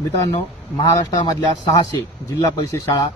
मित्रांनो, महाराष्ट्रामधल्या 600 जिल्हा परिषद शाळा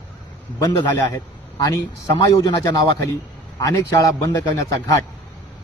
बंद झाल्या आहेत आणि समायोजनाच्या नावाखाली अनेक शाळा बंद करण्याचा घाट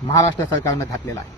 महाराष्ट्र सरकारनं घातलेला आहे.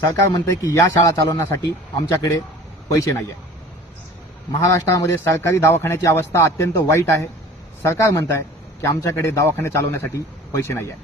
सरकार म्हणते की या शाळा चालवण्यासाठी आमच्याकडे पैसे नाही आहे. महाराष्ट्रामध्ये सरकारी दवाखान्याची अवस्था अत्यंत वाईट आहे. सरकार म्हणत आहे की आमच्याकडे दवाखाने चालवण्यासाठी पैसे नाही आहे.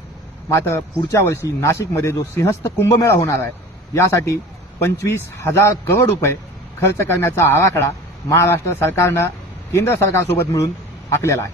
मात्र पुढच्या वर्षी नाशिकमध्ये जो सिंहस्थ कुंभमेळा होणार आहे यासाठी 25,000 करोड रुपये खर्च करण्याचा आराखडा महाराष्ट्र सरकारनं केंद्र सरकारसोबत मिळून आखलेला आहे.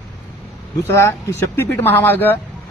दुसरा की शक्तीपीठ महामार्ग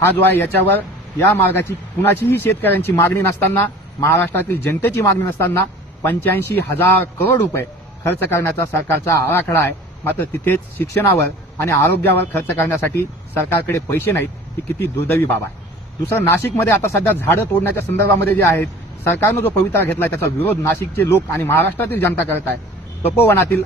हा जो आहे याच्यावर या मार्गाची कुणाचीही शेतकऱ्यांची मागणी नसताना, महाराष्ट्रातील जनतेची मागणी नसताना 85,000 करोड रुपये खर्च करण्याचा सरकारचा आराखडा आहे. मात्र तिथेच शिक्षणावर आणि आरोग्यावर खर्च करण्यासाठी सरकारकडे पैसे नाहीत. ही किती दुर्दैवी बाब आहे. दुसरं, नाशिकमध्ये आता सध्या झाडं तोडण्याच्या संदर्भामध्ये जे आहेत सरकारनं जो पवित्रा घेतलाय त्याचा विरोध नाशिकचे लोक आणि महाराष्ट्रातील जनता करत आहे. तपोवनातील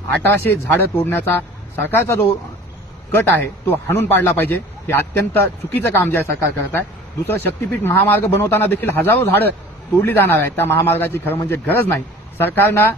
1800 झाडं तोडण्याचा सरकारचा जो कट आहे तो हाणून पाडला पाहिजे. हे अत्यंत चुकीचं काम जे आहे सरकार करत आहे. दुसरं, शक्तीपीठ महामार्ग बनवताना देखील हजारो झाडं तोडली जाणार आहेत. त्या महामार्गाची खरं म्हणजे गरज नाही. सरकारनं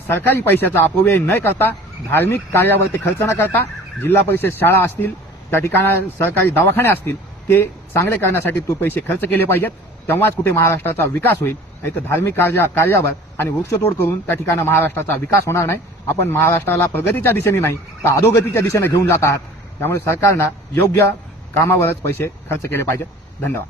सरकारी पैशाचा अपव्यय न करता, धार्मिक कार्यावर ते खर्च न करता, जिल्हा परिषद शाळा असतील, त्या ठिकाणी सरकारी दवाखाने असतील, ते चांगले करण्यासाठी तो पैसे खर्च केले पाहिजेत. तेव्हाच कुठे महाराष्ट्राचा विकास होईल. नाही तर धार्मिक कार्यावर आणि वृक्षतोड करून त्या ठिकाणी महाराष्ट्राचा विकास होणार नाही. आपण महाराष्ट्राला प्रगतीच्या दिशेने नाही तर अधोगतीच्या दिशेने घेऊन जात आहात. त्यामुळे सरकारनं योग्य कामावरच पैसे खर्च केले पाहिजेत. धन्यवाद.